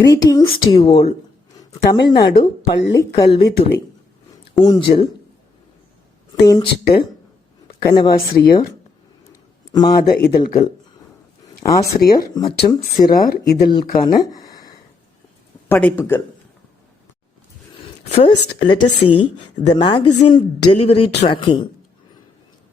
Greetings to you all. Tamil Nadu பள்ளி கல்வித்துறை ஊஞ்சல் தேன்சிட்டு கனவாசிரியர் மாத இதழ்கள் ஆசிரியர் மற்றும் சிறார் இதழுக்கான படைப்புகள். First, let us see the magazine delivery tracking.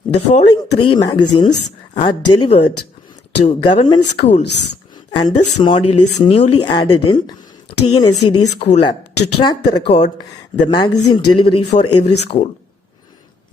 The following 3 magazines are delivered to government schools, and this module is newly added in TNSED School App to track the record the magazine delivery for every school.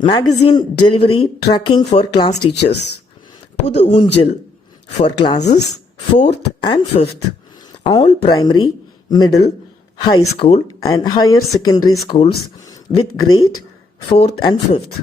Magazine delivery tracking for class teachers. Pudu Unjal for classes 4th and 5th, all primary, middle, high school and higher secondary schools with grade 4th and 5th.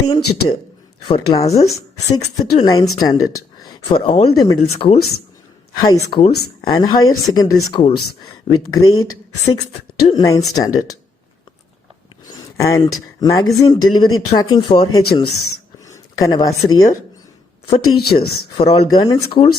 Tenchittu for classes 6th to 9th standard for all the middle schools, high schools and higher secondary schools with grade 6th to 9th standard. And magazine delivery tracking for HMs. Kanavasiriyar for teachers for all government schools,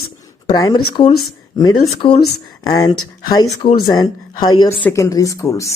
primary schools, middle schools and high schools and higher secondary schools.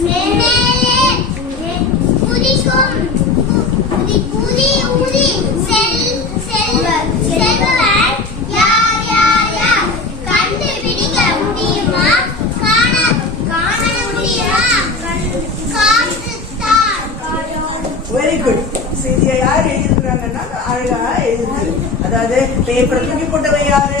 Very good. செய்தியை யார் எழுதிருக்காங்கன்னா அழகா எழுதுது. அதாவது paper தூக்கி போட்டவை யாரு,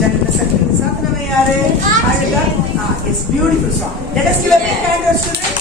ஜன்னல் சட்டை சாத்தினவை யாரு, அழகா. It's beautiful song. Let us give a big hand to our students.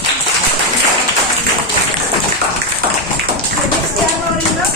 So next camera Arina.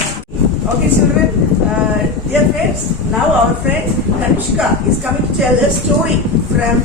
Okay children, dear friends, now our friend Kanishka is coming to tell a story from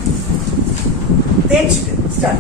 Tenchittu. Start.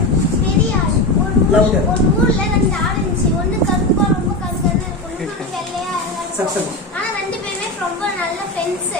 Louder. ஒரு ஊர்ல 2 ஆடு இருந்துச்சு. ஒன்னு கருப்பா ரொம்ப கருகருன்னு இருக்கும், இன்னொன்னு வெள்ளையா இருக்கும். ஆனா 2 பேருமே ரொம்ப நல்ல ஃப்ரெண்ட்ஸ்.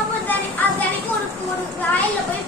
அப்ப தினைக்கும் ஒரு ராயில போய்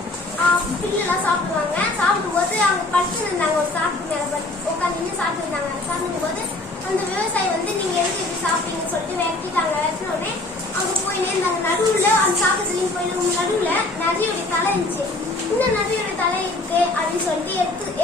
பிள்ளைலாம் சாப்பிடுவாங்க. சாப்பிடும்போது அவங்க படுத்து இருந்தாங்க, ஒரு சாப்பிட்டு மேல உட்காந்து சாப்பிட்டு இருந்தாங்க. சாப்பிடும்போது அந்த விவசாயி வந்து நீங்க எதுக்கு இப்படி சாப்பிட்டீங்கன்னு சொல்லிட்டு வெட்டிட்டாங்க. வெட்டினோடனே அவங்க போயினே இருந்தாங்க. நடுவுல அந்த சாப்பிட்டுலையும் போயிட்டு நடுவுல நதியோடைய தலை இருந்துச்சு. இன்னும் நதியோட தலை இருக்கு அப்படின்னு சொல்லிட்டு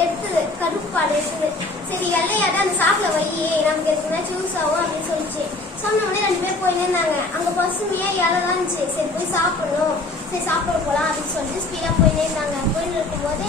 எடுத்து கருப்பாடு எடுத்துது. சரி எல்லையாதான் அந்த சாப்பிட வையே, நமக்கு எதுக்குன்னா சூஸ் ஆகும் அப்படின்னு சொல்லிச்சு. சொன்ன உடனே 2 பேர் போயின்னு இருந்தாங்க. அங்க பசுமையா இலைதான் இருந்துச்சு. சரி போய் சாப்பிடணும், சரி சாப்பிட போலாம் அப்படின்னு சொல்லிட்டு ஸ்பீடா போயினே இருந்தாங்க. போயின்னு இருக்கும் போதே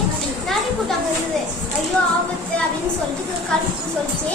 நரி கூட்டம் இருந்தது. ஐயோ ஆபத்து அப்படின்னு சொல்லிட்டு கருப்பு சொல்லிச்சு.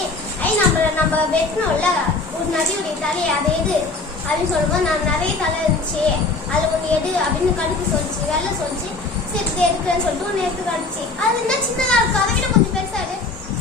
நம்ம வெட்டணும்ல ஒரு நதியுடைய தலையை, அதை எது அப்படின்னு சொல்லும்போது நான் நிறைய தலை இருந்துச்சு, அதுல ஒண்ணு எடு அப்படின்னு கடுப்பு சொல்லிச்சு. வெள்ளை சொல்லிச்சு. சரி எடுக்கிறேன்னு சொல்லிட்டு ஒண்ணு எடுத்து காட்டுச்சு. அது என்ன சின்னதா இருக்கு, அதை விட கொஞ்சம் பெருசா இருக்கு.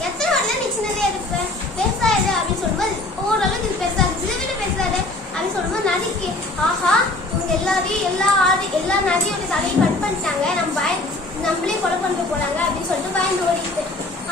எத்தனை வரல நீ சின்னதே இருப்ப, பெருசா இரு அப்படின்னு சொல்லும்போது ஓரளவுக்கு இது பெருசா இருக்கு, இதை விட பெருசா இரு அப்படின்னு சொல்லும்போது நதிக்கு ஆஹா இவங்க எல்லா நதியோட தலையை கட் பண்ணிட்டாங்க, நம்மளே கொலை பண்ணிட்டு போறாங்க அப்படின்னு சொல்லிட்டு பயந்து ஓடிட்டு.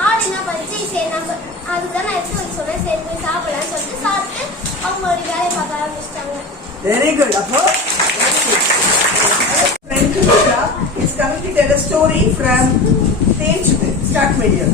ஆடு என்ன பண்ணிச்சு, சரி நம்ம அதுதான் நான் எடுத்து வைக்க சொன்னேன், சரி போய் சாப்பிடலாம்னு சொல்லிட்டு சாப்பிட்டு அவங்களுடைய வேலையை பார்க்க ஆரம்பிச்சிட்டாங்க. Very good. Appo friend Kanishka is coming to tell a story from Tenchittu. Start media.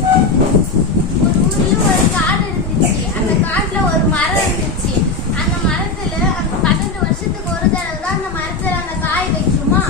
ஒரு ஊர்ல ஒரு காடு இருந்துச்சு. அந்த காட்டுல ஒரு மரம் இருந்துச்சு. அந்த மரத்துல 12 வருஷத்துக்கு ஒரு தடவை தான் அந்த மரத்துல அந்த காய் வைக்குமா.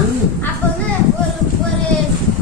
அப்ப வந்து ஒரு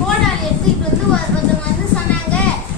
கோடாலி எடுத்துக்கிட்டு வந்து ஒருத்தவங்க வந்து சொன்னாங்க,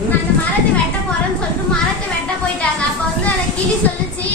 நான் அந்த மரத்தை வெட்ட போறேன்னு சொல்லிட்டு மரத்தை வெட்ட போயிட்டாங்க. அப்ப வந்து அந்த கிளி சொல்லுச்சு,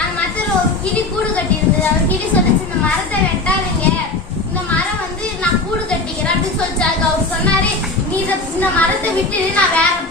அந்த மரத்துல ஒரு கிளி கூடு கட்டி இருந்தது. அந்த கிளி சொல்லுச்சு, இந்த மரத்தை வெட்டாதீங்க, இந்த மரம் வந்து நான் கூடு கட்டிக்கிறேன் அப்படின்னு சொல்லிச்சு. அதுக்கு அவர் சொன்னாரு, நீ இந்த மரத்தை விட்டு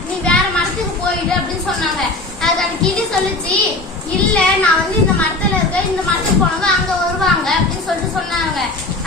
நீ வேற மரத்துக்கு போயிடு அப்படின்னு சொன்னாங்க. அதுக்கு அந்த கிளி சொல்லுச்சு, இல்ல நான் வந்து இந்த மரத்துல இருக்க, இந்த மரத்துக்கு போனவங்க அங்க வருவாங்க அப்படின்னு சொல்லிட்டு சொன்னாங்க.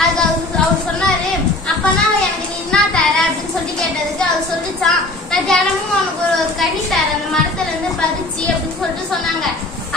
அதுக்கு அவர் சொன்னாரு, அப்பனா எனக்கு நீ என்ன தர அப்படின்னு சொல்லி கேட்டதுக்கு அவர் சொல்லிச்சான், நான் தினமும் உனக்கு ஒரு கனி தரேன், அந்த மரத்துல இருந்து பறிச்சு அப்படின்னு சொல்லிட்டு சொன்னாங்க.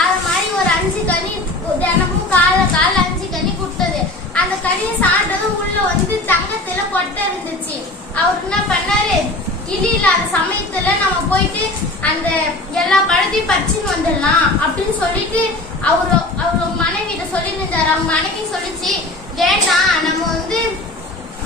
அது மாதிரி ஒரு 5 கனி அவர் என்ன பண்ணாரு, கிளி இல்லாத சமயத்துல நம்ம போயிட்டு அந்த எல்லா பழத்தையும் பறிச்சுன்னு வந்துடலாம் அப்படின்னு சொல்லிட்டு அவங்க மனைவிட்ட சொல்லியிருந்தாரு. அவங்க மனைவி சொல்லிச்சு, வேண்டாம் நம்ம வந்து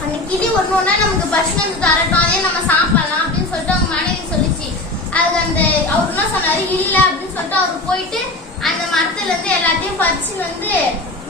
அந்த கிளி ஒண்ணு நமக்கு பறிச்சுன்னு வந்து தரட்டும், அதே நம்ம சாப்பிடலாம் அப்படின்னு சொல்லிட்டு அவங்க மனைவி சொல்லிச்சு. அதுக்கு அந்த அவர் என்ன சொன்னாரு, இல்ல அப்படின்னு சொல்லிட்டு அவரு போயிட்டு அந்த மரத்துல இருந்து எல்லாத்தையும் பறிச்சுன்னு வந்து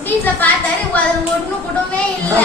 வீட்டுல பார்த்தாரு. அது ஒண்ணு கூடவே இல்ல.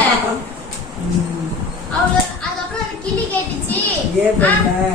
அதுக்கப்புறம் அந்த கிளி கேட்டுச்சு,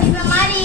இந்த மாதிரி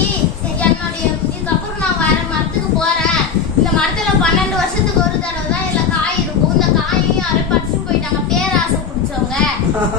என்னுடைய இதுக்கப்புறம் நான் வர மரத்துக்கு போறேன், இந்த மரத்துல 12 வருஷத்துக்கு ஒரு தடவை தான் இதுல காய் இருக்கும், இந்த காயையும் யாரும் பறிச்சுட்டு போயிட்டாங்க பேராசை பிடிச்சவங்க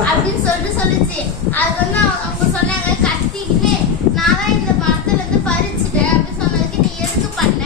அப்படின்னு சொல்லிட்டு சொல்லிச்சு. அதுக்கு வந்து அவங்க சொன்னாங்க, கத்திக்கிட்டு நான் தான் இந்த மரத்துல இருந்து பறிச்சுட்டேன் அப்படின்னு சொன்னதுக்கு நீ எதுக்கு பண்ண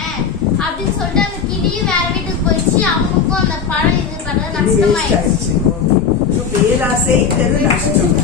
அப்படின்னு சொல்லிட்டு அந்த கிளியும் வேற வீட்டுக்கு போயிடுச்சு. அவங்களுக்கும் அந்த பழம் இது பண்றது நஷ்டமாயிடுச்சு. பேராசை பெரு நஷ்டம்.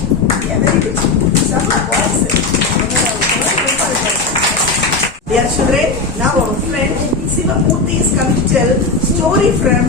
Dear children, now our friend Sivamurthy is coming to tell story from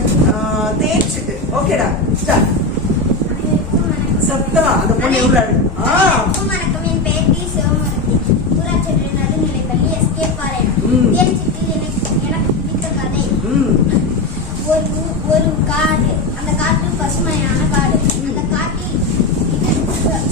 Tenchittu. Okay da, start. சத்தமா அந்த பொண்ணு எவ்வளவு வணக்கம், என் பெயர் டி. சிவமூர்த்தி. ஊராட்சி நடுநிலைப்பள்ளி எஸ்கேபாளையம். எனக்கு பிடித்த கதை. ஒரு காடு, அந்த காட்டு பசுமையான காடு. அந்த காட்டில்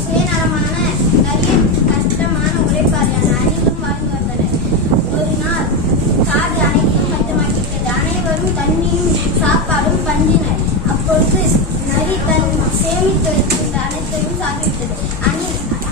சுயநலமான நிறைய கஷ்டமான உழைப்பாளியான அணிலும் வாழ்ந்து வந்தனர். ஒரு நாள் காடு அனைத்தும் பஞ்சமாகிவிட்டது. அனைவரும் தண்ணியும் சாப்பாடும் பஞ்சினர். அப்பொழுது நரி தன் சேமித்து வைத்திருந்த அனைத்தையும் சாப்பிட்டது.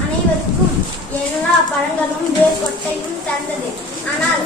அனைவருக்கும் எல்லா பழங்களும் வேர் கொட்டையும் தந்தது. ஆனால்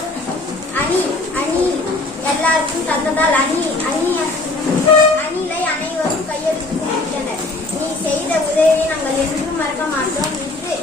அணி எல்லாருக்கும் தந்ததால் அணிலை அனைவரும் கையெழுத்திட்டனர். நீ செய்த உதவியை நாங்கள் என்றும் மறக்க மாட்டோம் என்று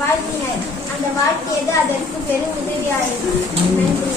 வாழ்த்தினர். அந்த வாழ்க்கையது அதற்கு பெரும் உதவியாயிருக்கு.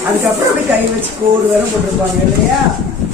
அதுக்கப்புறம் கை வச்சு கோடு வர போட்டிருப்பாங்க இல்லையா?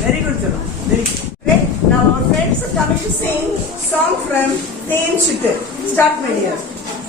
வெரி குட் சொல்லும். Very good. Now our friends are coming to sing song from Tenchittu. Start my dear.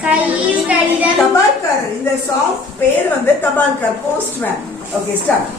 கையில் கடிதம். தபால்காரர். இந்த சாங் பேர் வந்து தபால்கார், போஸ்ட்மேன். Okay start.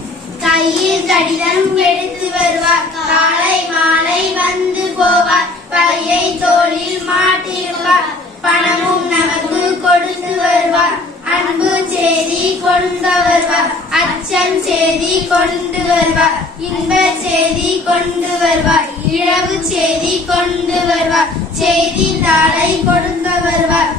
கையில் கடிதம் எடுத்து வருவார், காலை மாலை வந்து போவார், பையை தோளில் மாட்டிடுவார், பணமும் நமக்கு கொடுத்து வருவார், அன்பு செய்தி கொண்டு வருவார், அச்சம் செய்தி கொண்டு வருவார், இன்ப செய்தி கொண்டு வருவார், இழவு செய்தி கொண்டு வருவார், செய்தி தாளை கொடுக்க வருவார்,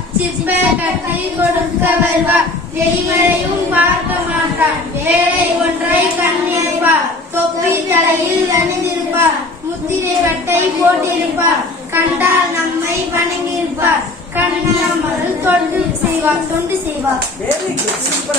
சிற்ப கட்டை கொடுக்க வருவார், வெளிகளையும் பார்க்க மாட்டார், வேலை ஒன்றை கண்ணிருப்பார், தொப்பி தலையில் அணிந்திருப்பார், முத்திரை வட்டை போட்டிருப்பார், கண்டால் நம்மை வணங்கியிருப்பார், கண்ணாமல் தொண்டு செய்வார். Very good, super.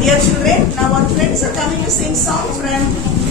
Dear children, now our friends are coming to sing song from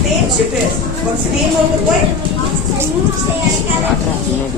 Tenchittu. What's the name of the poem?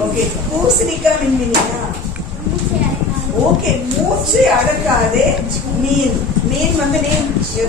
Okay, பூசணிக்கா மின்மினியா. ஓகே, மூச்சு அடக்காதே மீன். மீன் வந்து நீ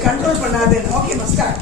கண்ட்ரோல் பண்ணாதே. Okay, must start.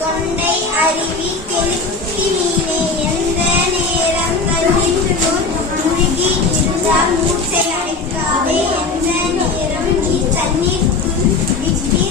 கொண்டை அருவி கெளுத்தி மீனே, எந்த நேரம் தண்ணீருக்குள் முழுகி இருந்தால் மூட்டை அடைக்காதே, எந்த நேரம் நீ தண்ணீருக்குள் விட்டு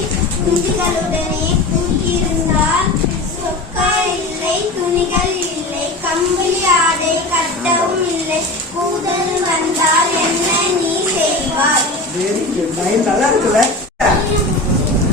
குஞ்சுகளுடனே கூட்டியிருந்தால் சொக்கா இல்லை, துணிகள் இல்லை, கம்பளி ஆடை கட்டவும் இல்லை, கூதல் வந்தால் என்ன நீ செய்வாய்? Very good. நல்லா இருக்குல்ல?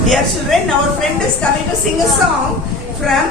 Dear children, our friend is coming to sing a song from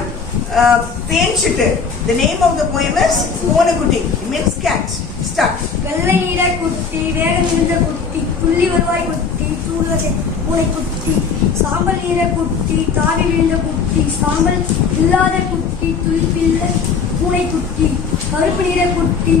Tenchittu. The name of the poem is Monagutti. It means cat. Start. வெள்ளை நீர குட்டி, வேக நின்ற குட்டி, துள்ளி வருவாய் குட்டி, தூள பூனை குட்டி, சாம்பல் நீர குட்டி, தாவி விழுந்த குட்டி, சாம்பல் இல்லாத குட்டி, துள்ளிப்பில்ல பூனை குட்டி, கருப்பு நீர குட்டி,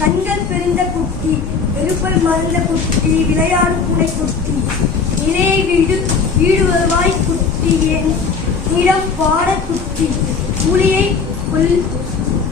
கண்கள் பெருந்த குட்டி, வெறுப்பல் மறந்த குட்டி, விளையாடும் பூனை குட்டி, இலையை வீடு வருவாய் குட்டி, நிறம் பாட குட்டி, புலியை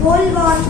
போல்வாய்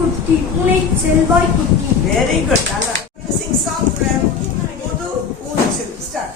குட்டி, பூனை செல்வாய் குட்டி. Very good. Sing song from Pudu Poonchil. Start.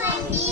வண்டி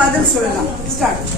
பதில் சொல்லலாம். ஸ்டார்ட்.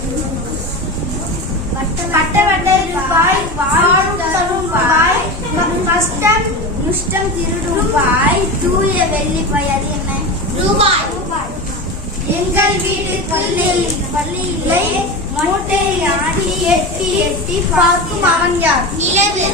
வட்ட வட்டருப்பாய் வாழும் பாய் கஷ்டம் முஷ்டம் திருடும் பாய் தூய வெள்ளிப்பாய். அது என்ன? ரூபாய். எங்கள் வீட்டு பள்ளியிலே மொட்டை ஆடி எட்டி எட்டி பார்க்கும் அவன் யார்? நிலவு.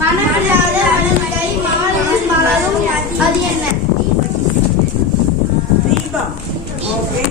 மனமில்லாத அழுகை மாலையில் மலரும். அது என்ன? தீபம். ஓகே.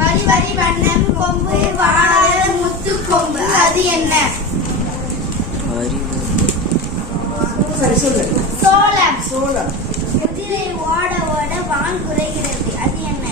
வரி வரி வண்ணம் கொம்பு வாழாத முத்து கொம்பு. அது என்ன? சரி சொல்லு. சோளம். சோளம். குதிரை ஓட ஓட வான் குறைகிறது. அது என்ன?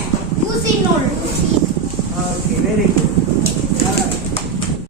ஊசி நூல். Okay, very good.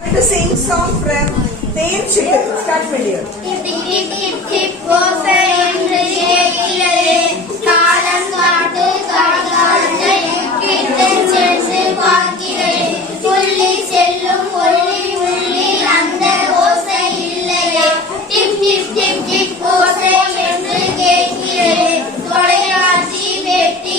Going to sing song from Then Chicken. Start video. டிப் டிப் டிப் டிப் ஓசை என்று கேட்கிறது. காலம் காட்டு காலத்தை கிட்ட சென்று பார்க்கிறேன். புள்ளி செல்லும் ஒளி உள்ளி அந்த ஓசை இல்லையே. டிப் டிப் டிப் டிப் ஓசை என்று கேட்கிறேன். தொலைக்காட்சி வெட்டி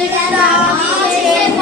இழந்தாகி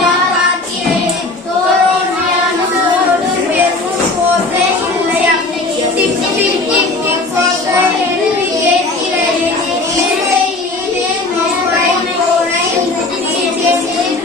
பார்க்கிறேன். தோரணோடு பெரும் ஓசை இல்லையா. டிப் டிப் டிப் டிப் ஓசை என்று கேட்கிறேன்.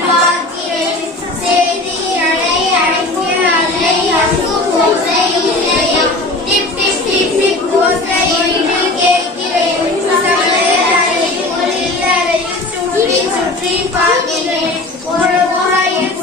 பார்க்கிறேன். செய்திகளை அடைக்கும் அதை அங்கு ஓசை இல்லையா. டிப் டிப் டிப் டிப் ஓசை என்று கேட்கிறேன். சமையலறையில் ஒளியறையில் சுற்றி சுற்றி பார்க்கிறேன். ஒரு ஓராயில்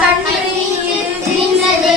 கண்ணீர் திரிந்தது.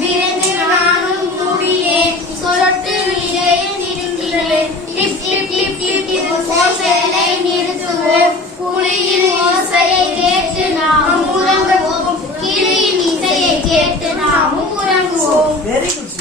விரைந்து நானும் கூடியேன். சொட்டு நீரை நிறுத்தினேன். டிப் டிப் டிப் டிப் டிப் ஓசையை நிறுத்துவோம். புலியின் ஓசையை கேட்டு நாம் உறங்குவோம். கிளியின் இசையை கேட்டு நாம் உறங்குவோம். Very good.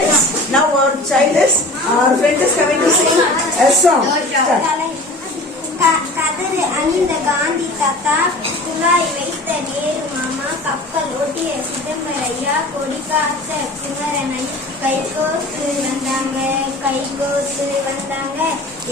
Yes. Now our child is, our friend is coming to sing a song. Start. கதறு அணிந்த காந்தி தாத்தா, குழாய் வைத்த நேரு மாமா, கப்பல் ஓட்டிய சிதம்பரையா, கொடி காத்த குமரனை கைகோத்து வந்தாங்க.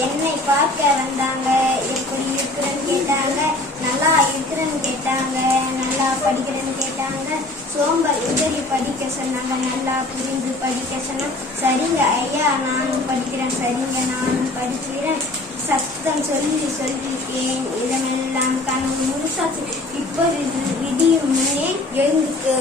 என்னை பார்க்க வந்தாங்க. எப்படி இருக்கிறேன்னு கேட்டாங்க. நல்லா இருக்கிறேன்னு கேட்டாங்க. நல்லா படிக்கிறேன்னு கேட்டாங்க. சோம்பல் உதவி படிக்க சொன்னாங்க. நல்லா புரிந்து படிக்க சொன்னாங்க. சரிங்க ஐயா நானும் படிக்கிறேன். சரிங்க நானும் படிக்கிறேன். சத்தம் சொல்லியிருக்கேன். இதமெல்லாம் கனவு முழுசாச்சு. இப்போது விடியும் முன்னே எழுந்துக்கு.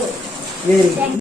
Very good.